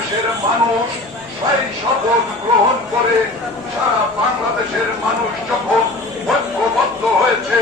বাংলাদেশের মানুষ সেই শপথ গ্রহণ করে সারা বাংলাদেশের মানুষ যখন ঐক্যবদ্ধ হয়েছে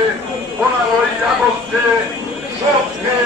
15ই আগস্টে শোককে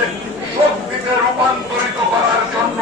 শক্তিতে রূপান্তরিত করার জন্য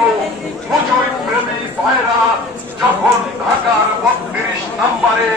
মুজিব প্রেমী ভাইরা যখন ঢাকার 32 নম্বরে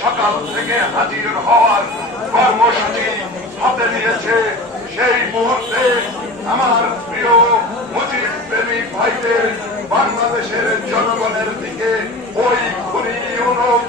সকাল থেকে হাজির হওয়ার কর্মসূচি হাতে নিয়েছে, সেই মুহূর্তে আমার প্রিয় মুজিব প্রেমী ভাইদের বাংলাদেশের জনগণের দিকে ওই খুনি ইউনুস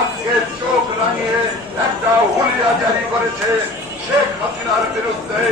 আজকে চোখ রাঙিয়ে একটা হুলিয়া জারি করেছে, শেখ হাসিনার বিরুদ্ধে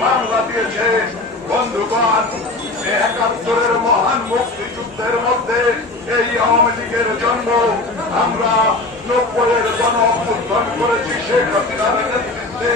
মামলা দিয়েছে। বন্ধুগণ, ৭১-এর মহান মুক্তিযুদ্ধের মধ্যে এই আওয়ামী লীগের জন্ম, আমরা ৯০-এর গণ অভ্যুত্থান করেছি শেখ হাসিনার নেতৃত্বে,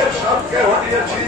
এরশাদকে হটিয়েছি,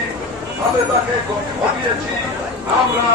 খালেদাকে হটিয়েছি, আমরা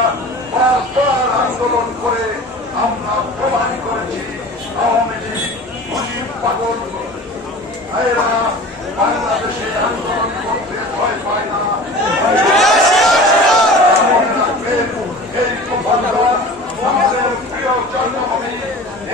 ৫ বার আন্দোলন করে আমরা প্রমাণ করেছি আওয়ামী লীগ মুজিব পাগল ভাইরা বাংলাদেশে আন্দোলন করতে ভয় পায় না। এই আমাদের প্রিয় জন্মভূমি,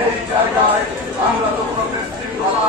এই জায়গায় আমরা তো কোনো বিশৃঙ্খলা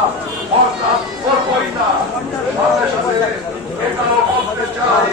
বরদাস্ত করবই না। সাথে সাথে এটাও বলতে চাই,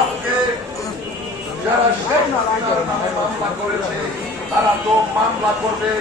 আজকে যারা শেখ হাসিনার নামে মামলা করেছে তারা তো মামলা করবে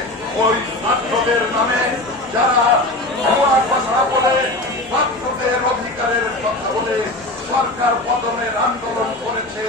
ওই ছাত্রদের নামে, যারা ভুয়া কথা বলে ছাত্রদের অধিকারের কথা বলে সরকার পতনের আন্দোলন করেছে,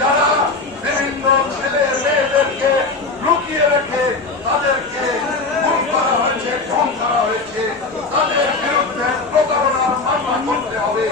যারা বিভিন্ন ছেলে মেয়েদেরকে লুকিয়ে রেখে তাদেরকে খুন করা হয়েছে, খুন করা হয়েছে, তাদের বিরুদ্ধে প্রতারণার মামলা করতে হবে।